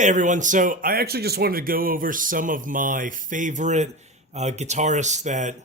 Hey everyone, so I actually just wanted to go over some of my favorite guitarists that,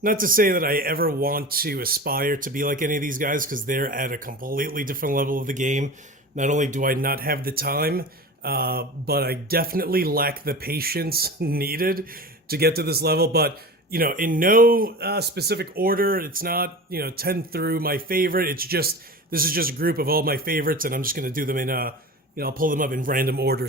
not to say that I ever want to aspire to be like any of these guys because they're at a completely different level of the game. Not only do I not have the time, but I definitely lack the patience needed to get to this level. But, in no specific order, it's not, 10 through my favorite. This is just a group of all my favorites, and I'm just going to do them in I'll pull them up in random order.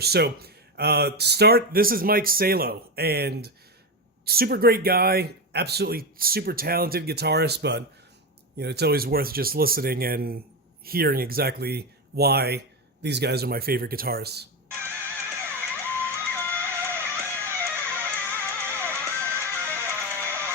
So to start, this is Mike Salow, and super great guy, absolutely super talented guitarist, but it's always worth just listening and hearing exactly why these guys are my favorite guitarists.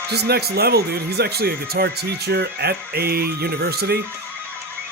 Just next level, dude. He's actually a guitar teacher at a university,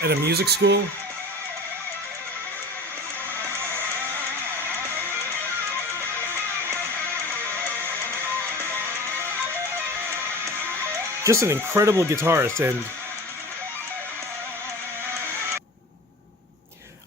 at a music school. Just an incredible guitarist. And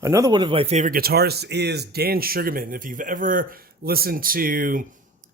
another one of my favorite guitarists is Dan Sugarman. If you've ever listened to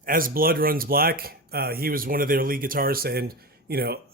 As Blood Runs Black, he was one of their lead guitarists. And,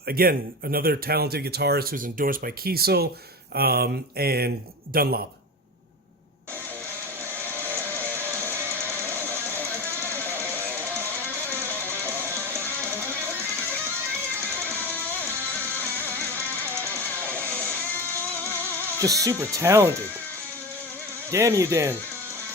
again, another talented guitarist who's endorsed by Kiesel and Dunlop. Just super talented. Damn you, Dan.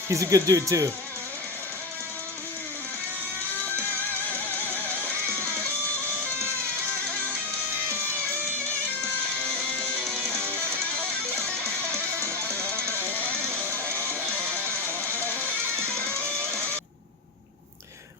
He's a good dude, too.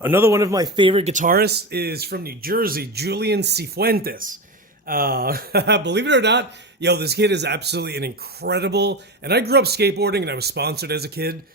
Another one of my favorite guitarists is from New Jersey, Julian Cifuentes. Believe it or not, this kid is absolutely an incredible, and I grew up skateboarding and I was sponsored as a kid.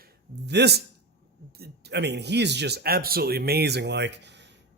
He's just absolutely amazing. Like,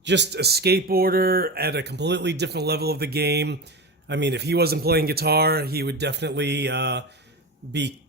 just a skateboarder at a completely different level of the game. If he wasn't playing guitar, he would definitely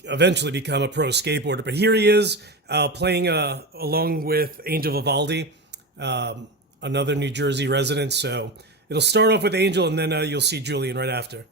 eventually become a pro skateboarder. But here he is playing along with Angel Vivaldi, another New Jersey resident. So it'll start off with Angel, and then you'll see Julian right after.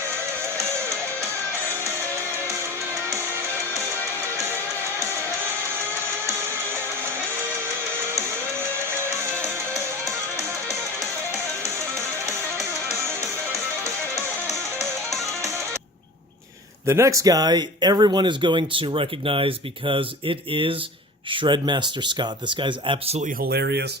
The next guy, everyone is going to recognize because it is Shredmaster Scot. This guy's absolutely hilarious.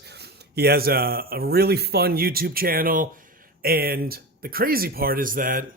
He has a really fun YouTube channel. And the crazy part is that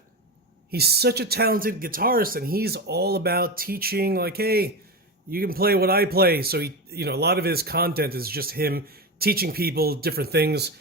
he's such a talented guitarist, and he's all about teaching, like, hey, you can play what I play. So, a lot of his content is just him teaching people different things.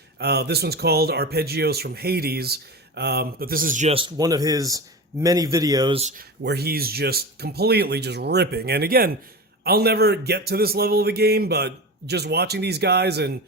This one's called Arpeggios from Hades. But this is just one of his many videos where he's just completely just ripping. And again, I'll never get to this level of the game, but just watching these guys and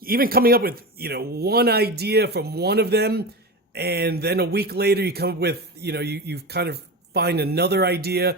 even coming up with, one idea from one of them, and then a week later you come up with, you kind of find another idea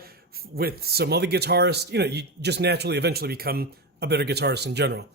with some other guitarist, you just naturally eventually become a better guitarist in general.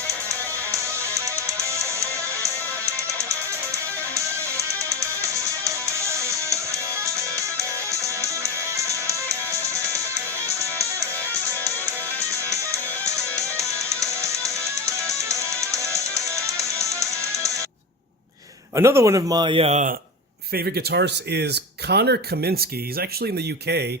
Another one of my favorite guitarists is Kaminski. He's actually in the UK.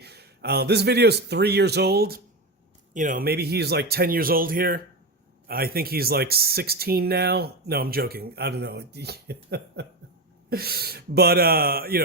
This video is 3 years old. Maybe he's like 10 years old here. I think he's like 16 now. No, I'm joking. I don't know. But,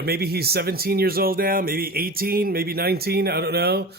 maybe he's 17 years old now, maybe 18, maybe 19. I don't know.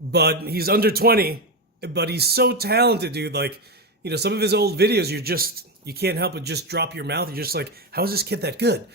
but he's under 20, but he's so talented, dude. Like, you know, some of his old videos, you can't help but just drop your mouth. You're just like, how is this kid that good?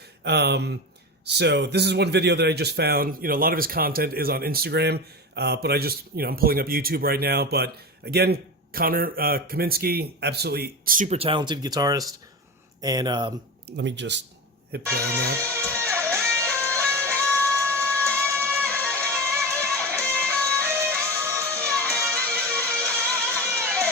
So this is one video that I just found. You know, a lot of his content is on Instagram, but I'm pulling up YouTube right now. But again, Kaminski, absolutely super talented guitarist. And let me just hit play on that.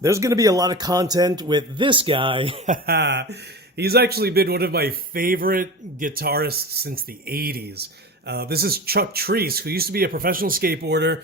There's going to be a lot of content with this guy. He's actually been one of my favorite guitarists since the 80s. This is Treece, who used to be a professional skateboarder.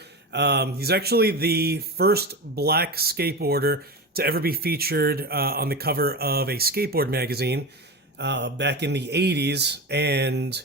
He's actually the first black skateboarder to ever be featured on the cover of a skateboard magazine back in the 80s. And,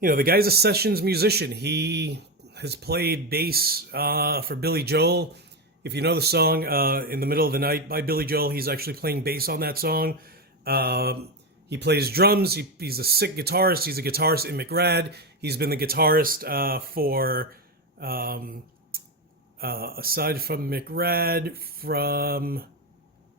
you know, the guy's a sessions musician. He has played bass for Billy Joel. If you know the song In the Middle of the Night by Billy Joel, he's actually playing bass on that song. He plays drums. He's a sick guitarist. He's a guitarist in McRad. He's been the guitarist for, aside from McRad, from,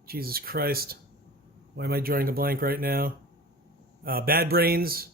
Jesus Christ, why am I drawing a blank right now? Bad Brains.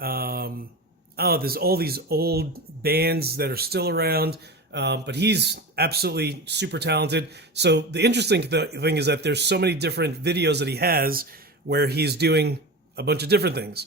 There's all these old bands that are still around. But he's absolutely super talented. So the interesting thing is that there's so many different videos that he has where he's doing a bunch of different things.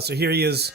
So here he is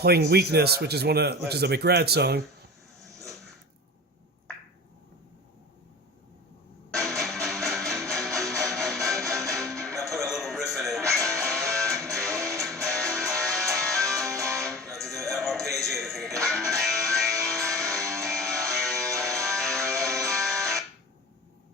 playing Weakness, which is a McRad song.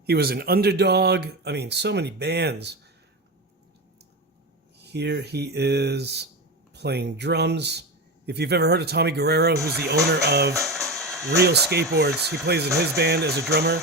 He was an Underdog. I mean, so many bands. Here he is playing drums. If you've ever heard of Tommy Guerrero, who's the owner of Real Skateboards, he plays in his band as a drummer.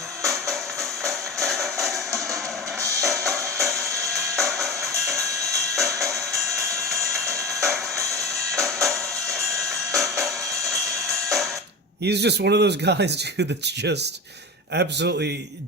He's just one of those guys, dude, that's just absolutely,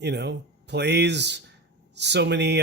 you know, plays so many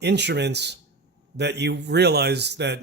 instruments that you realize that,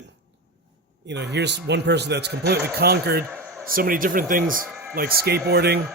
you know, here's one person that's completely conquered so many different things, like skateboarding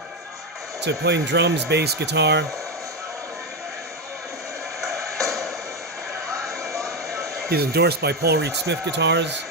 to playing drums, bass, guitar. He's endorsed by Paul Reed Smith Guitars.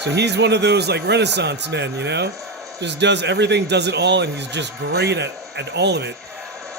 So he's one of those like Renaissance men, you know? Just does everything, does it all, and he's just great at all of it.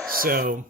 So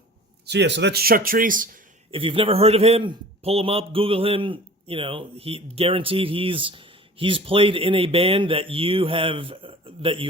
that's Chuck Treece. If you've never heard of him, pull him up, Google him. You know, he guaranteed he's played in a band that you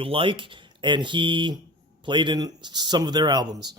like, and he played in some of their albums.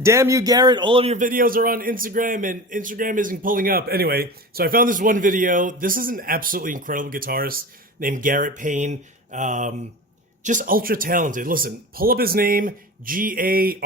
Damn you, Garrett. All of your videos are on Instagram, and Instagram isn't pulling up. Anyway, so I found this one video. This is an absolutely incredible guitarist named Garrett Pain. Just ultra talented. Listen, pull up his name, Garrett,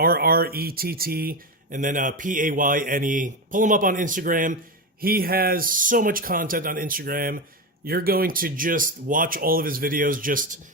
and then Payne. Pull him up on Instagram. He has so much content on Instagram. You're going to just watch all of his videos just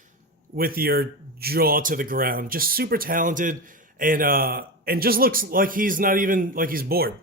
with your jaw to the ground. Just super talented, and just looks like he's not even, like he's bored.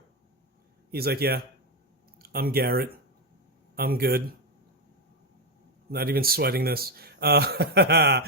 He's like, yeah, I'm Garrett. I'm good. Not even sweating this. But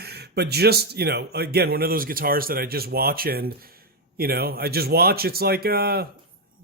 just, you know, again, one of those guitarists that I just watch, and, you know, I just watch. It's like,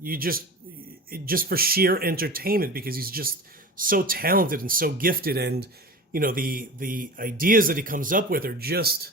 just for sheer entertainment, because he's just so talented and so gifted. And, you know, the ideas that he comes up with are just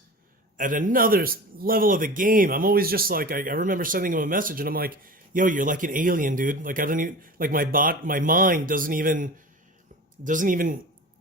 at another level of the game. I'm always just like, I remember sending him a message, and I'm like, yo, you're like an alien, dude. Like, I don't even, like, my mind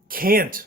can't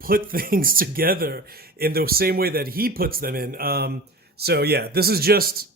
put things together in the same way that he puts them in. So yeah, this is just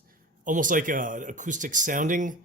almost like a acoustic sounding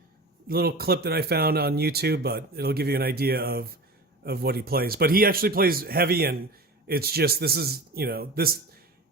little clip that I found on YouTube, but it'll give you an idea of what he plays. But he actually plays heavy, and it's just, this is, you know,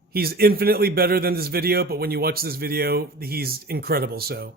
he's infinitely better than this video, but when you watch this video, he's incredible. So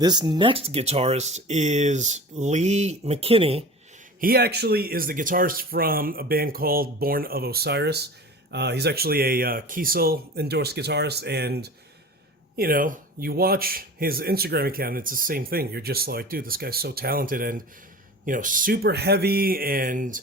this next guitarist is Lee McKinney. He actually is the guitarist from a band called Born of Osiris. He's actually a Kiesel endorsed guitarist, and you know, you watch his Instagram account, it's the same thing. You're just like, dude, this guy's so talented, and you know, super heavy, and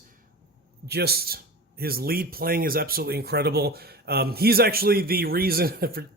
just his lead playing is absolutely incredible. He's actually the reason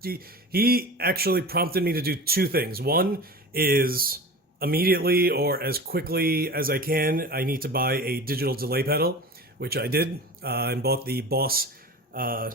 he actually prompted me to do two things. One is immediately or as quickly as I can, I need to buy a digital delay pedal, which I did, and bought the Boss, what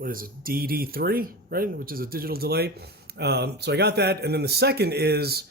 is it, DD3, right? Which is a digital delay. So I got that. And then the second is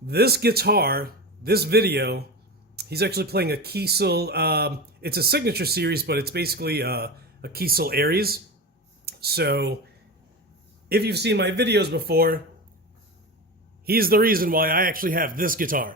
this guitar, this video, he's actually playing a Kiesel, it's a signature series, but it's basically a Kiesel Aries. So if you've seen my videos before, he's the reason why I actually have this guitar.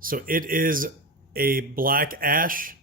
So it is a black ash.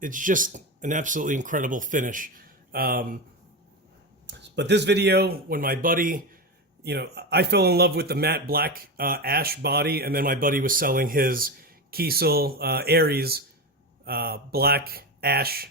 It's just an absolutely incredible finish. But this video, when my buddy, you know, I fell in love with the matte black ash body, and then my buddy was selling his Kiesel Aries black ash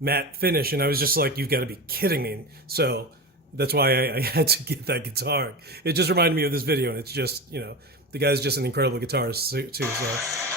matte finish, and I was just like, you've got to be kidding me. So that's why I had to get that guitar. It just reminded me of this video, and it's just, you know, the guy's just an incredible guitarist too. So.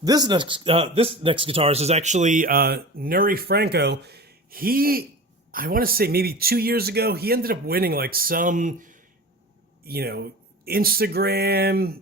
This next guitarist is actually Nura Franco. I want to say maybe 2 years ago, he ended up winning like some, you know, Instagram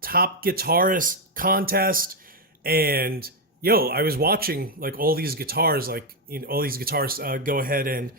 top guitarist contest. And yo, I was watching like all these guitars, like, you know, all these guitarists go ahead and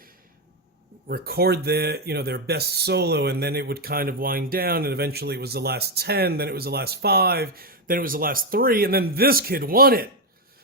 record their best solo, and then it would kind of wind down, and eventually it was the last 10, then it was the last 5, then it was the last 3, and then this kid won it.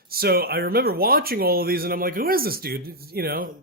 So I remember watching all of these, and I'm like, who is this dude? You know,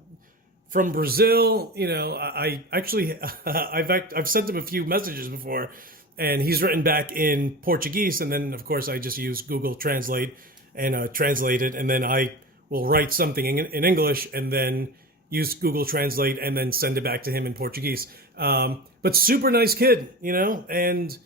from Brazil. You know, I actually I've sent him a few messages before, and he's written back in Portuguese, and then of course I just use Google Translate and translate it, and then I will write something in English, and then use Google Translate, and then send it back to him in Portuguese. But super nice kid, you know, and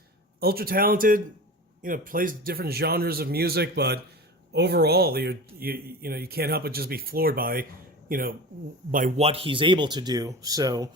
ultra talented. You know, plays different genres of music, but overall, you can't help but just be floored by, you know, by what he's able to do. So.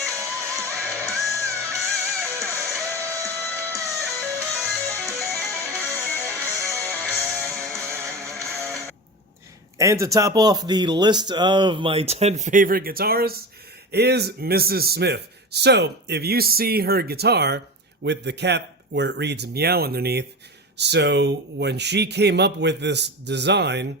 And to top off the list of my 10 favorite guitarists is Mrs. Smith. So if you see her guitar with the cap where it reads meow underneath, So when she came up with this design,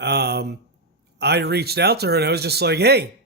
I reached out to her and I was just like, hey,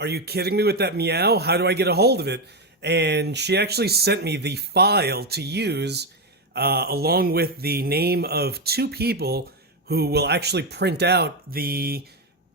are you kidding me with that meow? How do I get a hold of it? And she actually sent me the file to use along with the name of 2 people who will actually print out the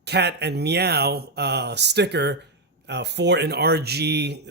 cat and meow sticker for an RG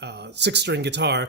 6-string guitar.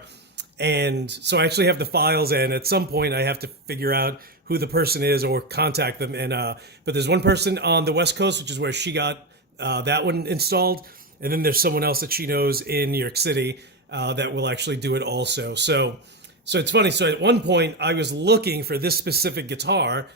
And so I actually have the files, and at some point I have to figure out who the person is or contact them. And but there's one person on the West Coast, which is where she got that one installed. And then there's someone else that she knows in New York City that will actually do it also. So it's funny. So at one point I was looking for this specific guitar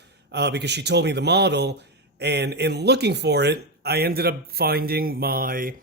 because she told me the model. And in looking for it, I ended up finding my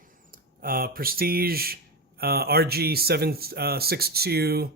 Prestige RG 762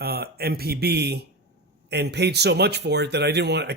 MPB, and paid so much for it that I didn't want. I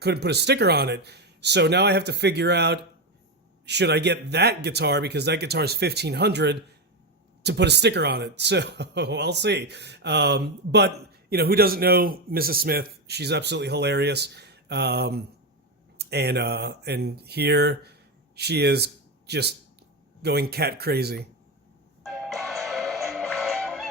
couldn't put a sticker on it. So now I have to figure out, should I get that guitar, because that guitar is $1,500, to put a sticker on it. So I'll see. But who doesn't know Mrs. Smith? She's absolutely hilarious. And here she is, just going cat crazy.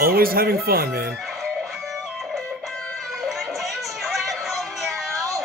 Always having fun, man. Good day to you, Admiral Meow.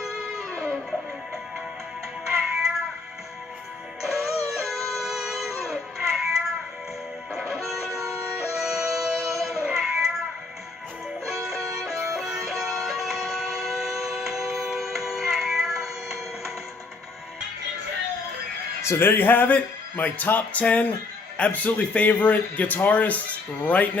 So there you have it, my top 10 absolutely favorite guitarists right now.